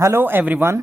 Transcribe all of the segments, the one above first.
Hello everyone.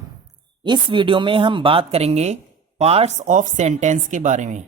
इस video में हम बात करेंगे पार्ट्स ऑफ सेंटेंस के बारे में।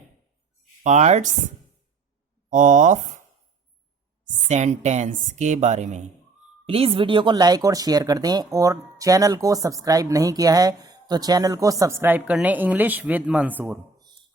पार्ट्स ऑफ सेंटेंस के बारे में प्लीज़ वीडियो को लाइक और शेयर कर दें, और चैनल को सब्सक्राइब नहीं किया है तो चैनल को सब्सक्राइब कर लें। English with Mansoor.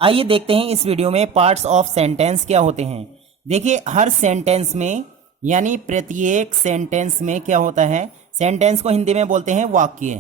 आइए देखते हैं इस वीडियो में पार्ट्स ऑफ सेंटेंस क्या होते हैं। देखिए, हर सेंटेंस में यानी प्रत्येक सेंटेंस में क्या होता है, सेंटेंस को हिंदी में बोलते हैं वाक्य।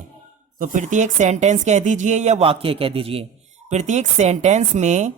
तो प्रत्येक सेंटेंस कह दीजिए या वाक्य कह दीजिए। प्रत्येक सेंटेंस में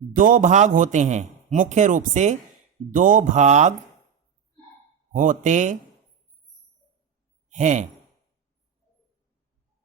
दो भाग होते हैं, मुख्य रूप से दो भाग होते हैं।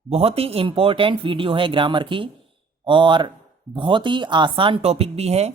बहुत ही इंपॉर्टेंट वीडियो है ग्रामर की, और बहुत ही आसान टॉपिक भी है।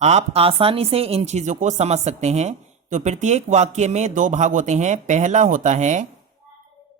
आप आसानी से इन चीज़ों को समझ सकते हैं। तो प्रत्येक वाक्य में दो भाग होते हैं। पहला होता है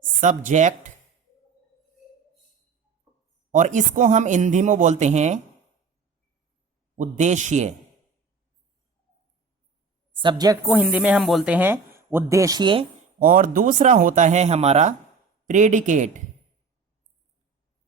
सब्जेक्ट, और इसको हम हिंदी में बोलते हैं उद्देश्य। सब्जेक्ट को हिंदी में हम बोलते हैं उद्देश्य। और दूसरा होता है हमारा प्रेडिकेट।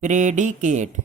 प्रेडिकेट,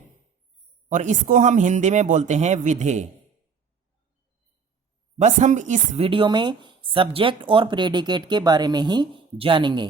और इसको हम हिंदी में बोलते हैं विधेय। बस हम इस वीडियो में सब्जेक्ट और प्रेडिकेट के बारे में ही जानेंगे।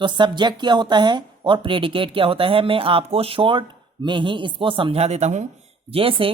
तो सब्जेक्ट क्या होता है और प्रेडिकेट क्या होता है, मैं आपको शॉर्ट में ही इसको समझा देता हूं। जैसे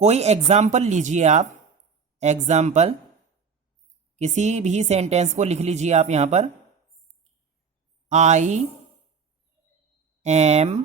कोई एग्जाम्पल लीजिए आप। एग्जाम्पल, किसी भी सेंटेंस को लिख लीजिए आप यहां पर। I am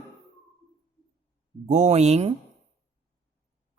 going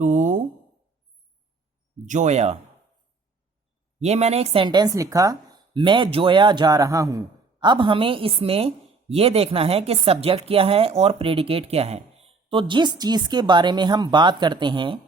to Zoya. ये मैंने एक सेंटेंस लिखा, मैं जोया जा रहा हूं। अब हमें इसमें यह देखना है कि सब्जेक्ट क्या है और प्रेडिकेट क्या है। तो जिस चीज़ के बारे में हम बात करते हैं,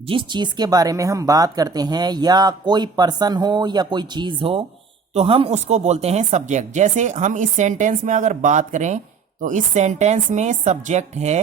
जिस चीज़ के बारे में हम बात करते हैं, या कोई पर्सन हो या कोई चीज़ हो, तो हम उसको बोलते हैं सब्जेक्ट। जैसे हम इस सेंटेंस में अगर बात करें तो इस सेंटेंस में सब्जेक्ट है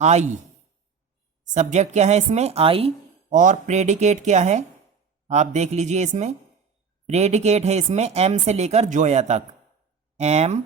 आई। सब्जेक्ट क्या है इसमें? आई। और प्रेडिकेट क्या है आप देख लीजिए। इसमें प्रेडिकेट है इसमें एम से लेकर जोया तक। एम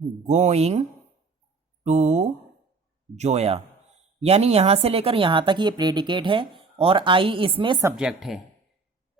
गोइंग टू जोया, यानी यहां से लेकर यहां तक ये प्रेडिकेट है, और आई इसमें सब्जेक्ट है।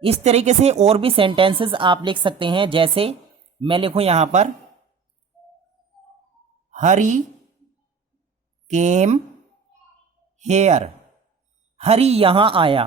इस तरीके से और भी सेंटेंसेस आप लिख सकते हैं। जैसे मैं लिखूं यहां पर, हरी केम हेयर। हरी यहां आया।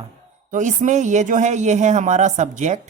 तो इसमें ये जो है ये है हमारा सब्जेक्ट,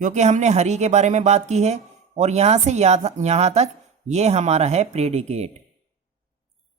क्योंकि हमने हरी के बारे में बात की है, और यहां से यहां तक ये हमारा है प्रेडिकेट।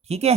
ठीक है,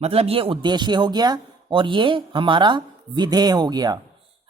मतलब ये उद्देश्य हो गया और ये हमारा विधेय हो गया।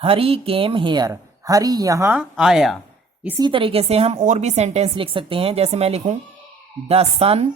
हरी केम हेयर, हरी यहां आया। इसी तरीके से हम और भी सेंटेंस लिख सकते हैं। जैसे मैं लिखूं the sun,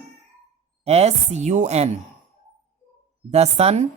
SUN, the sun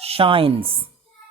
shines.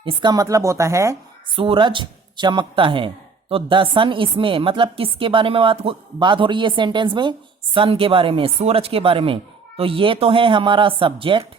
इसका मतलब होता है सूरज चमकता है। तो द सन इसमें मतलब किसके बारे में बात हो रही है सेंटेंस में? सन के बारे में, सूरज के बारे में। तो ये तो है हमारा सब्जेक्ट,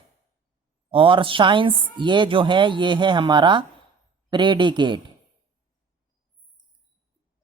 और शाइन्स ये जो है ये है हमारा प्रेडिकेट।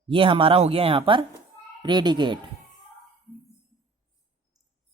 ये हमारा हो गया यहां पर प्रेडिकेट।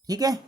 ठीक है,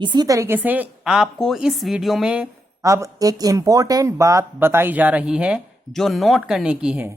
इसी तरीके से आपको इस वीडियो में अब एक इम्पोर्टेंट बात बताई जा रही है जो नोट करने की है।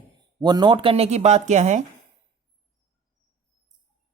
वो नोट करने की बात क्या है?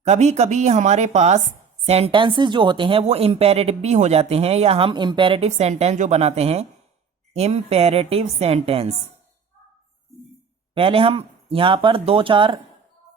कभी कभी हमारे पास सेंटेंसेस जो होते हैं वो इम्पेरेटिव भी हो जाते हैं, या हम इम्पेरेटिव सेंटेंस जो बनाते हैं, इम्पेरेटिव सेंटेंस। पहले हम यहां पर दो चार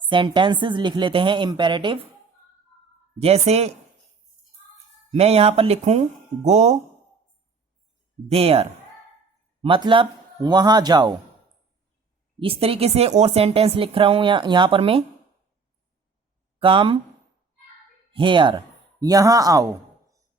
सेंटेंसेस लिख लेते हैं इम्पेरेटिव। जैसे मैं यहां पर लिखूं गो देयर, मतलब वहां जाओ। इस तरीके से और सेंटेंस लिख रहा हूं यहां पर मैं, कम हेयर, यहां आओ।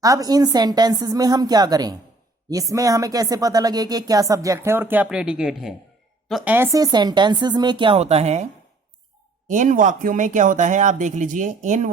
अब इन सेंटेंसेस में हम क्या करें? इसमें हमें कैसे पता लगे कि क्या सब्जेक्ट है और क्या प्रेडिकेट है? तो ऐसे सेंटेंसेस में क्या होता है, इन वाक्यों में क्या होता है आप देख लीजिए। इन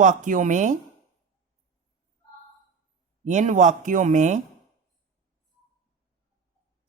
वाक्यों में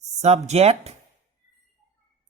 सब्जेक्ट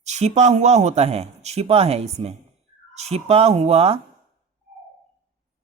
छिपा हुआ होता है। छिपा है इसमें, छिपा हुआ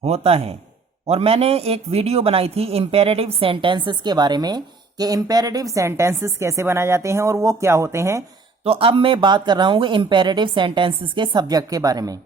होता है। और मैंने एक वीडियो बनाई थी इंपेरेटिव सेंटेंसेस के बारे में कि इंपेरेटिव सेंटेंसेस कैसे बनाए जाते हैं और वो क्या होते हैं। तो अब मैं बात कर रहा हूँ इंपेरेटिव सेंटेंसेस के सब्जेक्ट के बारे में।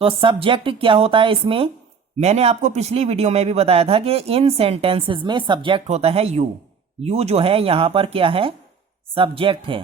तो सब्जेक्ट क्या होता है इसमें, मैंने आपको पिछली वीडियो में भी बताया था कि इन सेंटेंसेस में सब्जेक्ट होता है यू। यू जो है यहाँ पर क्या है, सब्जेक्ट है।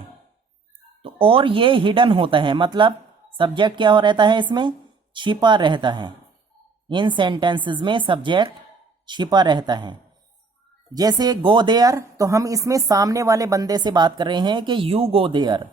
तो और ये हिडन होता है, मतलब सब्जेक्ट क्या हो रहता है इसमें, छिपा रहता है। इन सेंटेंसेस में सब्जेक्ट छिपा रहता है। जैसे गो देयर, तो हम इसमें सामने वाले बंदे से बात कर रहे हैं कि यू गो देयर,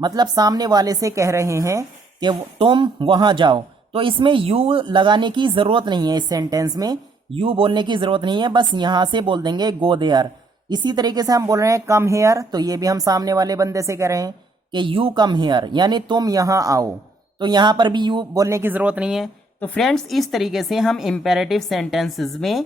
मतलब सामने वाले से कह रहे हैं कि तुम वहां जाओ। तो इसमें यू लगाने की ज़रूरत नहीं है, इस सेंटेंस में यू बोलने की ज़रूरत नहीं है, बस यहां से बोल देंगे गो देयर। इसी तरीके से हम बोल रहे हैं कम हेयर, तो ये भी हम सामने वाले बंदे से कह रहे हैं कि यू कम हेयर, यानी तुम यहाँ आओ। तो यहाँ पर भी यू बोलने की ज़रूरत नहीं है। तो फ्रेंड्स, इस तरीके से हम इंपेरेटिव सेंटेंसेस में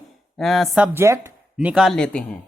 सब्जेक्ट निकाल लेते हैं।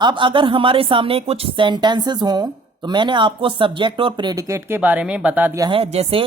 अब अगर हमारे सामने कुछ सेंटेंसेस हों, तो मैंने आपको सब्जेक्ट और प्रेडिकेट के बारे में बता दिया है। जैसे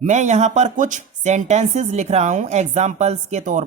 मैं यहाँ पर कुछ सेंटेंसेस लिख रहा हूँ एग्जाम्पल्स के तौर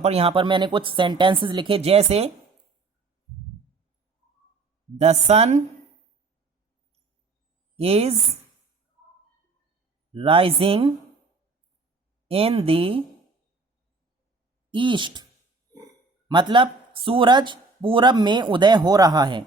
पर। यहाँ पर मैंने कुछ सेंटेंसेस लिखे, जैसे the sun is rising in the east, मतलब सूरज पूरब में उदय हो रहा है।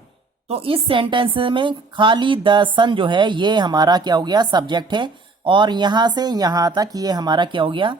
तो इस सेंटेंस में खाली द सन जो है ये हमारा क्या हो गया, सब्जेक्ट है, और यहां से यहां तक ये हमारा क्या हो गया,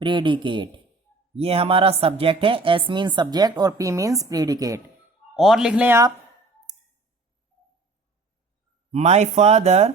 प्रेडिकेट। ये हमारा सब्जेक्ट है, एस मीन सब्जेक्ट और पी मीन्स प्रेडिकेट। और लिख लें आप, my father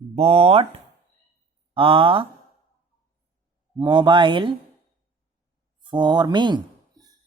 bought a mobile for me,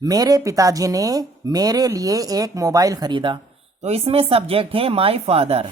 मेरे पिताजी ने मेरे लिए एक मोबाइल खरीदा। तो इसमें सब्जेक्ट है माई फादर,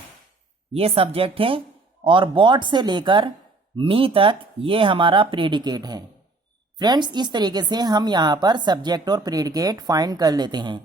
ये सब्जेक्ट है, और बॉट से लेकर मी तक ये हमारा प्रेडिकेट है। फ्रेंड्स, इस तरीके से हम यहाँ पर सब्जेक्ट और प्रेडिकेट फाइंड कर लेते हैं।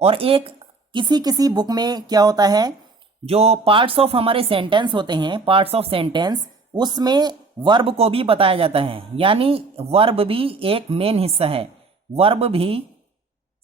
और एक किसी किसी बुक में क्या होता है, जो पार्ट्स ऑफ हमारे सेंटेंस होते हैं, पार्ट्स ऑफ सेंटेंस, उसमें वर्ब को भी बताया जाता है, यानी वर्ब भी एक मेन हिस्सा है। वर्ब भी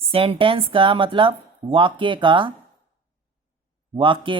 सेंटेंस का, मतलब वाक्य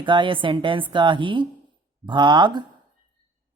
का या सेंटेंस का ही भाग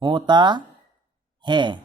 होता है।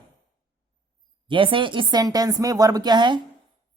जैसे इस सेंटेंस में वर्ब क्या है,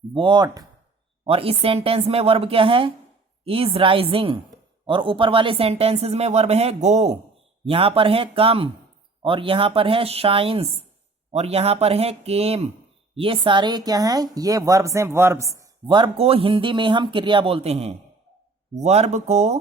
वॉट, और इस सेंटेंस में वर्ब क्या है, इज राइजिंग, और ऊपर वाले सेंटेंसेस में वर्ब है गो, यहाँ पर है कम, और यहाँ पर है शाइन्स, और यहाँ पर है केम। ये सारे क्या हैं, ये वर्ब्स हैं, वर्ब्स। वर्ब को हिंदी में हम क्रिया बोलते हैं, वर्ब को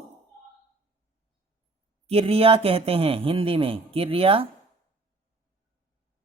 क्रिया कहते हैं, हिंदी में क्रिया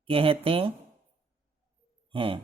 कहते हैं।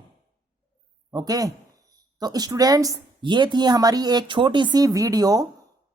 ओके, तो स्टूडेंट्स, ये थी हमारी एक छोटी सी वीडियो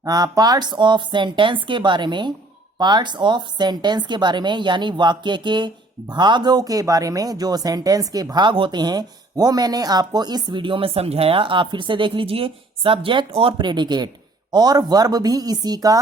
पार्ट्स ऑफ सेंटेंस के बारे में, पार्ट्स ऑफ सेंटेंस के बारे में, यानी वाक्य के भागों के बारे में। जो सेंटेंस के भाग होते हैं वो मैंने आपको इस वीडियो में समझाया, आप फिर से देख लीजिए। सब्जेक्ट और प्रेडिकेट और वर्ब भी इसी का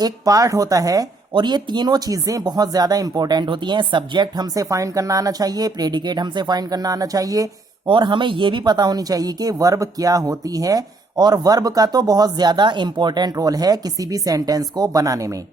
एक पार्ट होता है, और ये तीनों चीज़ें बहुत ज़्यादा इंपॉर्टेंट होती हैं। सब्जेक्ट हमसे फाइंड करना आना चाहिए, प्रेडिकेट हमसे फाइंड करना आना चाहिए, और हमें ये भी पता होनी चाहिए कि वर्ब क्या होती है। और वर्ब का तो बहुत ज़्यादा इंपॉर्टेंट रोल है किसी भी सेंटेंस को बनाने में।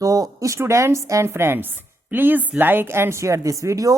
तो students and friends, please like and share this video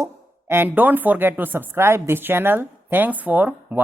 and don't forget to subscribe this channel. Thanks for watching.